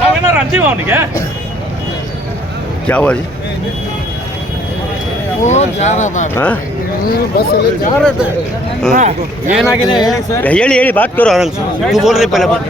ನಾವೇನಾರು ಅಂತೀವಿ ಅವನಿಗೆ. क्या हुआ जी? वो जा रहा था हाँ? बस ले जा रहे थे ಏನಾಗಿದೆ ಹೇಳಿ ಸರ್. हेली बात करो आराम से, तू बोल रहे पहले बात।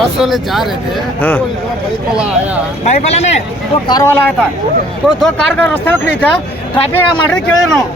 बस वाले जा रहे थे हाँ। बाइक वाला आया बाइक वाला ने वो कार वाला आया था तो दो कार का रास्ते में खड़ी था ಟ್ರಾಫಿಕ್ ಮಾಡ್ರಿ ಕೇಳಿದ್ರು ನಾವು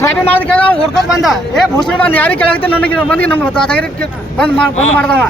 ಟ್ರಾಫಿಕ್ ಮಾಡಿದ ಕೇಳ ಹೊಡ್ಕೋತ ಬಂದ ಭೂಸ್ರಿ ಬಂದು ಯಾರಿಗೆ ಕೇಳಾಗುತ್ತೆ ನನಗೆ ಬಂದು ನಮ್ಮ ಬಂದ್ ಮಾಡ್ದವ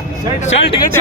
ಶರ್ಟ್ ಟಿಕೆಟ್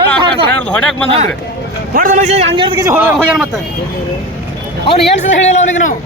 ಹೊಡ್ಯಾಕ್ ಬಂದ್ರಿ ಹೊಡೆದ ಮನುಷ್ಯ ಹಂಗೆ ಹೋಗ್ಯಾರ ಮತ್ತೆ ಅವ್ನು ಏನು ಸಲ ಹೇಳಿಲ್ಲ ಅವನಿಗೆ ನಾವು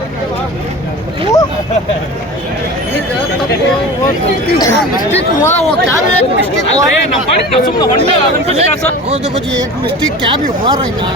मिस्टेक हुआ वो क्या भी एक मिस्टेक हुआ ನಮ್ಮ ಪಾಡಿ ಸುಮ್ಮನೆ ಹೊಂಟೆ ಅದನ್ನ ಬಿಟ್ಟು ಕೆಲಸ. वो देखो जी एक मिस्टेक क्या भी हुआ रहेगा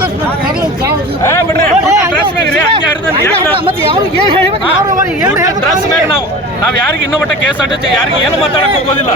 कर लो जाओ जी ಬಿಡ್ರಿ ಡ್ರೆಸ್ ಮೇಲೆ ರೀ ಹಂಗೆ ಹಿಡಿದ ಮತ್ತೆ ಯಾವ ಏನು ಹೇಳ್ಬೇಕು ಡ್ರೆಸ್ ಮೇಲೆ ನಾವು ಯಾರಿಗೆ ಇನ್ನೂ ಮಟ್ಟ ಕೇಸ್ ಅಡ್ಡ ಯಾರಿಗೆ ಏನು ಮಾತಾಡಕ್ ಹೋಗೋದಿಲ್ಲ.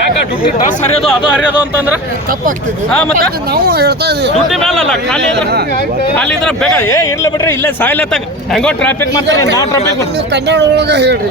ಯಾಕೆ ದುಡ್ಡು ಡ್ರೆಸ್ ಹರಿಯೋದು ಅದು ಹರಿಯೋದು ಅಂತಂದ್ರೆ ತಪ್ಪಾಗ್ತಿದೆ. ಹಾ ಮತ್ತೆ ನಾವು ಹೇಳ್ತಾ ಇದೀವಿ ದುಡ್ಡಿ ಮೇಲಲ್ಲ ಖಾಲಿ ಇದ್ರೆ ಬೇಗ ಇರ್ಲಿ ಬಿಡ್ರಿ ಇಲ್ಲೇ ಸಾಯ್ಲತ್ತಾಗ ಹೆಂಗೋ ಟ್ರಾಫಿಕ್ ಮಾಡ್ತಾರೆ ನಾವು ಟ್ರಾಫಿಕ್ ಕನ್ನಡ ಒಳಗೆ ಹೇಳ್ರಿ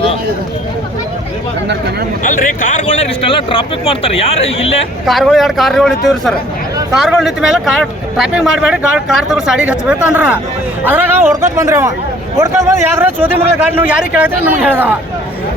ಅಲ್ರಿ ಕಾರ್ಗಳನ್ನ ಇಷ್ಟೆಲ್ಲ ಟ್ರಾಫಿಕ್ ಮಾಡ್ತಾರೆ ಯಾರು ಇಲ್ಲೇ ಕಾರ್ಗಳು 2 ಕಾರ್ಗಳು ನಿಂತಿವ್ರಿ ಸರ್. ಕಾರ್ಗಳು ನಿಂತ ಮೇಲೆ ಟ್ರಾಫಿಕ್ ಮಾಡಬೇಡಿ ಕಾರ್ ತಗೊಂಡು ಸಾಡಿಗೆ ಹಚ್ಬೇಕು ಅಂದ್ರೆ ಅದ್ರಾಗ ನಾವು ಹೊಡ್ಕೋತ ಬಂದ್ರಿ ಅವ ಹೊಡ್ಕೋತ ಬಂದು ಯಾವ್ದಾರ ಚೋದಿ ಮಗಳ ಗಾಡಿ ನಾವು ಯಾರಿಗೆ ಕೇಳ್ತೀವಿ ನಮ್ಗೆ ಹೇಳ್ದವ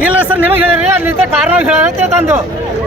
ಇಲ್ಲ ಸರ್ ನಿಮಗೆ ಹೇಳಿರಿ ಅಲ್ಲಿ ನಿಂತ ಕಾರ್ನಾಗ ಹೇಳತ್ತೆ ತಂದು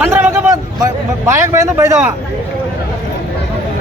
ಅಂದ್ರೆ ಮಗ ಬಾಯಾಗ ಬೈದವ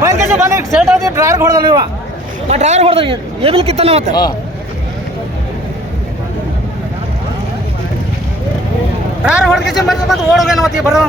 ಬಂದ ಬಂದು ಸೇಟ್ ಆಗಿ ಡ್ರೈವರ್ಗೆ ಹೊಡೆದಲ್ಲ ಇವ ಆ ಡ್ರೈವರ್ ಹೊಡೆದ ಏಬಿಲ್ ಕಿತ್ತನ ಮತ್ತೆ ಡ್ರೈವರ್ ಹೊಡೆದ ಮತ್ತೆ ಓಡೋಗೇನ ಮತ್ತೆ ಬರೋ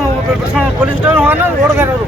ಪೊಲೀಸ್ ಸ್ಟೇಷನ್ ಹೋಗೋಣ ಓಡೋಗ್ಯಾರ ಅವರು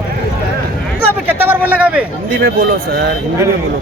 कितना बार बोलने का भी हिंदी में बोलो सर,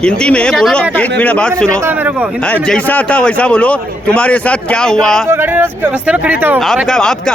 हिंदी में बोलो। एक मिनट बात सुनो, जैसा था वैसा बोलो। तुम्हारे साथ क्या हुआ? गाड़ी रास्ते में खड़ी था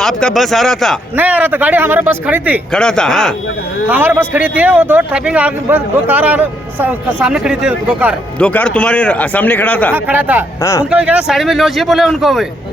आपका बस आ रहा था? नहीं आ रहा था, गाड़ी हमारा बस खड़ी थी। खड़ा था? हाँ, हमारा बस खड़ी थी। वो दो ट्रैफिक दो कार सामने खड़ी थी। दो कार तुम्हारे सामने खड़ा था? खड़ा था। उनको क्या साइड में लो जी बोले उनको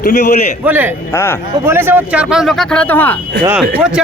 तुम ही बोले? हाँ, वो बोले से वो 4-5 लोग का खड़ा था वहाँ।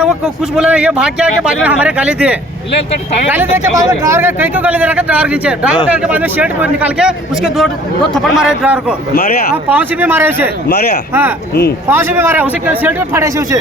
वो कुछ बोले ये भाग गया के बाद में हमारे गाली दिए गाली दे के बाद में ड्राइवर का कई को गाली दे रखा ड्राइवर नीचे ड्राइवर के बाद में शर्ट पर निकाल के उसके दो थप्पड़ मारे ड्राइवर को। मारा? पाँव से भी मारे उसे। मारा? हाँ, पाँव से भी मारे उसे, शर्ट पे फाड़े से उसे।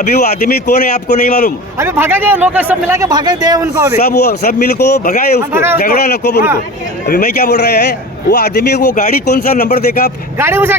अभी वो आदमी कौन है आपको नहीं मालूम? अभी भागा गए लोग सब मिला के भागे दे उनको अभी सब मिल को भगाए उसको, झगड़ा नको बोल को। अभी मैं क्या बोल रहा है, वो आदमी वो गाड़ी कौन सा नंबर देखा आप?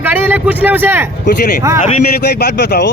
गाड़ी ले कुछ नहीं। अभी मेरे को एक बात बताओ,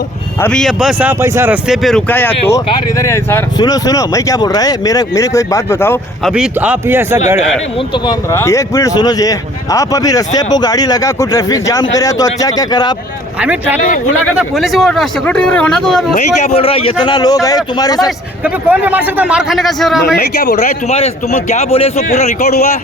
अभी ये बस आप ऐसा रास्ते पे रुकाया तो कार इधर है सर। सुनो मैं क्या बोल रहा है, मेरे को एक बात बताओ। अभी तो आप ये ऐसा गाड़ी मुंह तो बंद रहा। एक मिनट सुनो जी, आप अभी रास्ते पे गाड़ी लगा कोई ट्रैफिक जाम करे तो अच्छा क्या करा आप? हमें ट्रैफिक बुला करता पुलिस वो सिक्योरिटी होना तो मैं क्या बोल रहा है, इतना लोग है तुम्हारे साथ, कभी कौन भी मार सकता मार खाने का सिर। मैं क्या बोल रहा है, तुम क्या बोले सो पूरा रिकॉर्ड हुआ।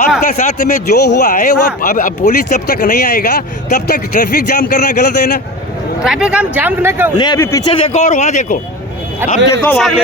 आपका साथ में जो हुआ है वो अब पुलिस जब तक नहीं आएगा तब तक ट्रैफिक जाम करना गलत है ना? ट्रैफिक हम जाम नहीं अभी पीछे देखो और वहाँ देखो, अब देखो वहाँ पे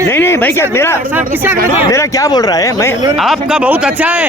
नहीं भाई, क्या मेरा क्या बोल रहा है, मैं आपका बहुत अच्छा है।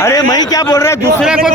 अरे मैं क्या बोल रहा है, दूसरे को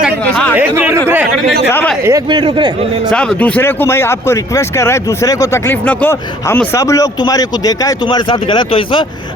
एक मिनट रुक रहे साहब, दूसरे को मैं आपको रिक्वेस्ट कर रहा है, दूसरे को तकलीफ न को। हम सब लोग तुम्हारे को देखा है, तुम्हारे साथ गलत हो इस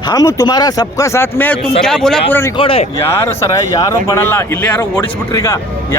हम तुम्हारा सबका साथ में है। तुम क्या बोला पूरा रिकॉर्ड है। ಯಾರು ಸರ ಯಾರು ಮಾಡಲ್ಲ ಇಲ್ಲಿ, ಯಾರು ಓಡಿಸ್ಬಿಟ್ರಿ ಈಗ,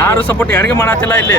ಯಾರು ಸಪೋರ್ಟ್ ಯಾರಿಗೆ ಮಾಡತ್ತಿಲ್ಲ ಇಲ್ಲಿ.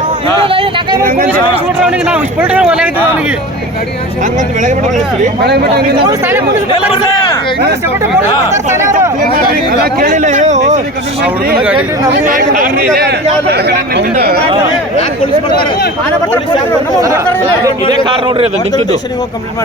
ಇದೇ ಕಾರ್ ನೋಡ್ರಿ, ಅದು ನಿಂತಿದ್ದು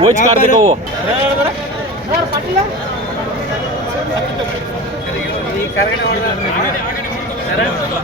ವೈಟ್ ಕಾರ್ देखो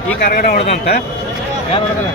ಈ ಕಾರ್ಗಡೆ ಹೊಡೆದಂತ ಯಾರು ಹೊಡೆದಲ್ಲ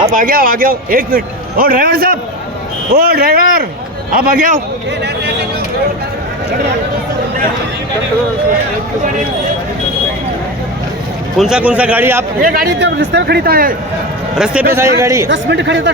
आप आगे आओ, एक मिनट। ओ ड्राइवर साहब, ओ ड्राइवर आप आगे आओ। कौन सा गाड़ी आप? ये गाड़ी तो रास्ते में खड़ी था, रास्ते पे था ये गाड़ी। 10 मिनट खड़ी था,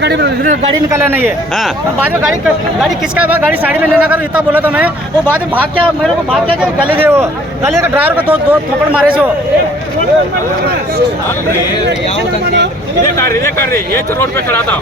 गाड़ी निकाला नहीं है। हाँ, बाद में गाड़ी किसका गाड़ी साइड में लेना कर इतना बोला था मैं, वो बाद में भाग क्या मेरे को भाग क्या गले थे वो गली का ड्राइवर को दो थप्पड़ मारे सो ಇದೇ ಕಾರ್ರಿ ಏತ್ ರೋಡ್ पे खड़ा था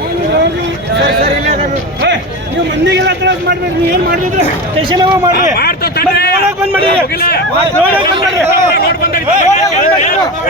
ನೀವು ಮಂದಿಗೆಲ್ಲ ತ್ರಾಸ ಮಾಡ್ಬೇಡಿ, ನೀವು ಏನು ಮಾಡಿದ್ರೆ ಸ್ಟೇಷನ್ ಮಾಡ್ರಿ, ಮಾಡ್ತಾ ತಡ್ರಿ. ರೋಡ್ ಬಂದ್ ಮಾಡಿ, ಹೋಗಿಲ್ಲ. ರೋಡ್ ಬಂದ್ ಮಾಡಿ, ರೋಡ್ ಬಂದೈತೆ.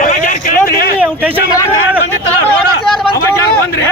ಅವಾಗ ಯಾರ್ ಕೇಳಿದ್ರಿ? ಅವ್ನು ಸ್ಟೇಷನ್ ಯಾರ್ ಬಂದಿತ್ತಲ್ಲ ರೋಡ್? ಅವಾಗ ಯಾರ್ ಬಂದ್ರಿ?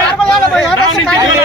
ನಾವು ನಿಂತಿದ್ವಲ್ಲ.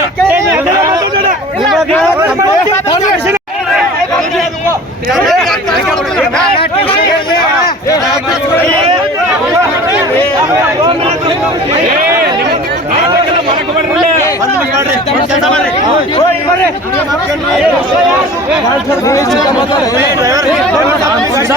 ನಾಟಕೆಲ್ಲ ಮಾಡಕ್ ಬರ್ರಿ.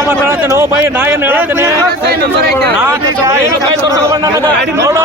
ಮಾತಾಡತ್ತೇನೆ ಓ ಬೈ ನಾ ಏನು ಹೇಳತ್ತೇನೆ ಏನು ಕೈ ತೋರ್ಸ್ಕೊಂಡ್ ನನಗೆ ನೋಡು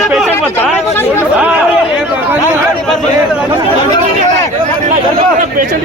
ಪೇಷಂಟ್ ಗೊತ್ತಾ ಪೇಷಂಟ್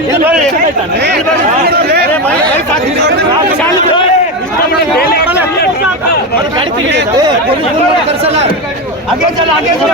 आगे चल आगे चल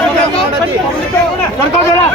सरको जरा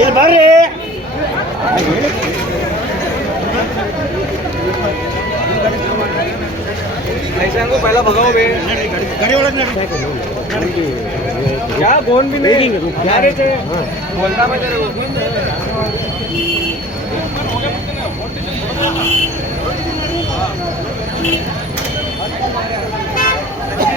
ये भरे ऐसा को पहला भगाओ बे गाड़ी वाला क्या कौन भी नहीं क्या रे बोलता मैं तेरे को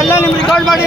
ಎಲ್ಲ ನಿಮ್ ರೆಕಾರ್ಡ್ ಮಾಡಿ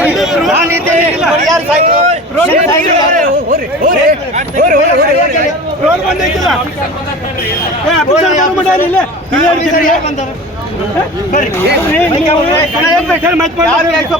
ರೋಡ್ ಬಂದೈತಿಲ್ಲ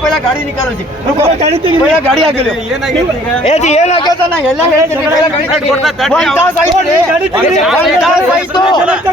पहला गाड़ी निकालो जी रुको पहला गाड़ी आगे लो ए जी ये ना कहता ना ಎಲ್ಲ ಹೇಳ್ತೀನಿ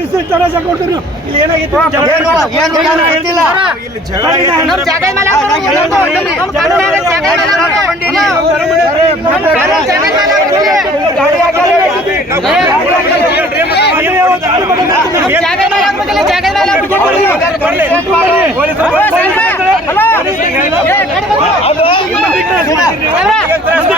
ರಿಸೀಟ್ ತರ ಕೊಡ್ತೀನಿ ಇಲ್ಲಿ ಏನಾಗಿತ್ತು ಏನು ಹೇಳ್ತಿಲ್ಲ ನಮ್ಮ ಜಾಗ ಮೇಲೆ ನಮ್ಮ ಕಾನೂನು ಮೇಲೆ ಜಾಗ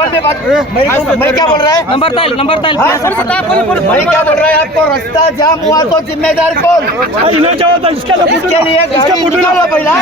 मैं क्या बोल रहा है नंबर ताल मैं क्या बोल रहा है आपको रास्ता जाम हुआ तो जिम्मेदार कौन इसके लिए गाड़ी निकालो पहला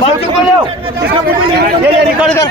बाकी बोलो ये रिकॉर्ड कर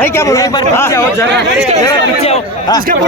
मैं क्या बोल रहा हूँ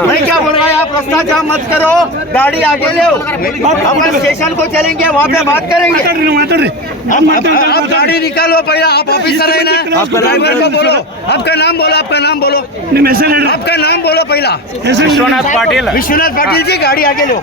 मैं क्या बोल रहा है आप रास्ता जाम मत करो गाड़ी आगे ले अपन स्टेशन को चलेंगे वहाँ पे बात करेंगे आप गाड़ी निकालो पहला आप ऑफिसर है ना ड्राइवर को बोलो आपका नाम बोलो आपका नाम बोलो आपका नाम बोलो पहला ವಿಶ್ವನಾಥ್ ಪಾಟೀಲ್ विश्वनाथ पाटिल जी गाड़ी आगे लो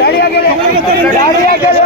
गाड़ी आगे लो गाड़ी आगे लो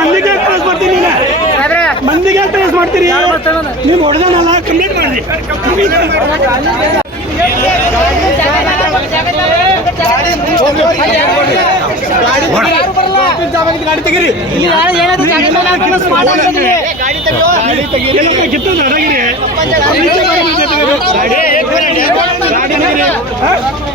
ಮಂದಿಗೆ ಟ್ರೇಸ್ ಮಾಡ್ತೀನಿ ಮಂದಿಗೆ ಟ್ರೇಸ್ ಮಾಡ್ತೀರಿ ನೀವು ಹೊಡೆದನಲ್ಲ ಕಂಪ್ಲೀಟ್ ಮಾಡಿ ಗಾಡಿ ತೆಗೀರಿ ಕಿತ್ತದ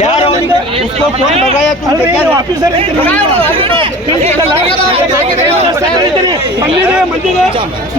यार उसको कौन भगाया तुम ಆಫೀಸರ್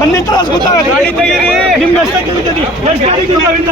ಮಂದಿ ತ್ರಾಸ ಗೊತ್ತಾಗ ಗಾಡಿ ತೆಗೀರಿ ನಿಮ್ಗೆ ಅಷ್ಟೇ ತಿಳಿತದೆ ಎಷ್ಟು ಗಾಡಿ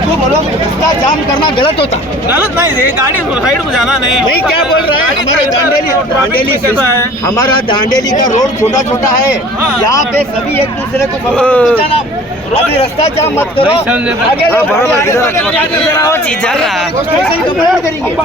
तो बोलो रास्ता जाम करना गलत होता गलत नहीं है गाड़ी साइड में जाना नहीं नहीं क्या बोल रहा है हमारे दांडेली हमारा दांडेली का रोड छोटा छोटा है यहाँ पे सभी एक दूसरे को जाना अभी रास्ता जाम मत करो आगे जाओ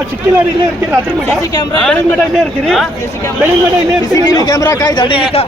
ಸಿಕ್ಕಿಲ್ಲ ಇಲ್ಲೇ ಇರ್ತೀರಿ ರಾತ್ರಿ ಮಟ್ಟ ಬೆಳಿಗ್ಗೆ ಮಟ್ಟ ಇಲ್ಲೇ ಇರ್ತೀರಿ ಬೆಳಿಗ್ಗೆ ಮಟ್ಟ ಇಲ್ಲೇ ಇರ್ತೀರಿ सीसीटीवी कैमरा का है धड़े का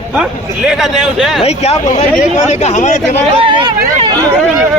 भाई क्या बोल रहे हैं लेने का हमारे दिमाग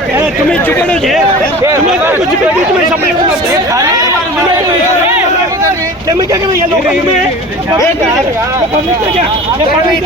में तुम्हें चुकाना है तुम्हें कुछ भी बीच में सप्लाई मैं क्या करें ये लोग में पब्लिक क्या ये पब्लिक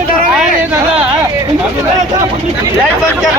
लाइट बंद कर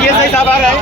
ये सही साहब आ रहा है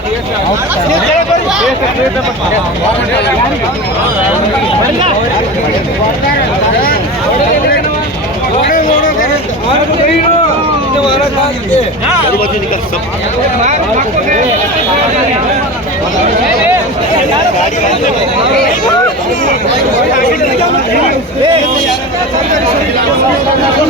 निकल सब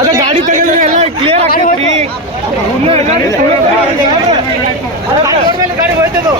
ಅದ ಗಾಡಿ ತೆಗೆದ್ರೆ ಎಲ್ಲ ಕ್ಲಿಯರ್ ಆಗ್ತೈತ್ರಿ ಗಾಡಿ ಹೋಯ್ತದು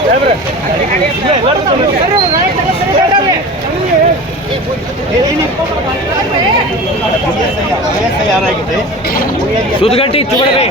ಸುದ್ಗಟ್ಟಿ ಚುಗಡೆ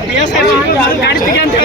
ಗಾಡಿ ತೆಗಿ ಅಂತ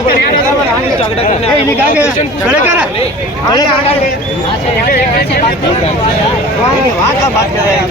वहाँ का बात कर रहे हैं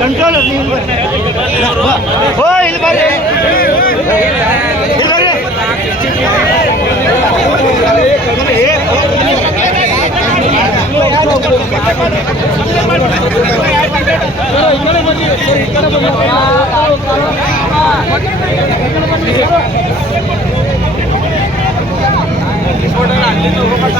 कंट्रोल हो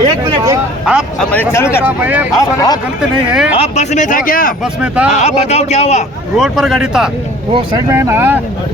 एक मिनट आप चालू कर आप गलती नहीं है आप बस में था क्या बस में था आप बताओ क्या हुआ रोड पर गाड़ी था वो साइड में है ना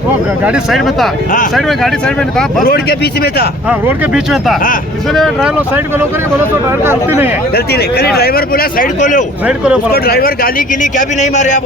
वो गाड़ी साइड में था हाँ। साइड में गाड़ी साइड में नहीं था बस रोड के बीच में था हाँ रोड के बीच में था हाँ। इसलिए ड्राइवर साइड को लो करके बोला तो ड्राइवर का गलती नहीं है गलती नहीं कल ड्राइवर बोला साइड को लो साइड को लो उसको ड्राइवर गाली के लिए क्या भी नहीं मारे आप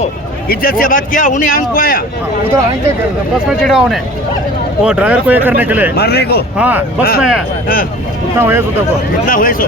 इज्जत से बात किया उन्हें आंख को आया उधर आएंगे बस में चढ़ा उन्हें वो ड्राइवर को ये करने के लिए मारने को हाँ बस में है हाँ, उतना हुआ सुधा को इतना हुए सो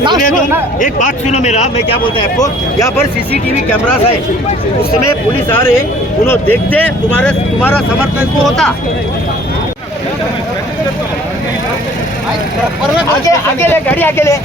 सुनिए तुम एक बात सुनो मेरा मैं क्या बोलता है आपको यहाँ पर सीसीटीवी कैमरास है उस समय पुलिस आ रहे उन्होंने देखते तुम्हारा समर्थन को होता आगे आगे ले गाड़ी आगे ले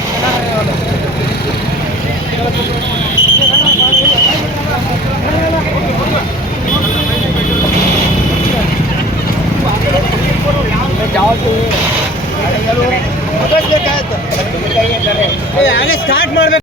ಸ್ಟಾರ್ಟ್ ಮಾಡ್ಬೇಕು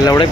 लौड़े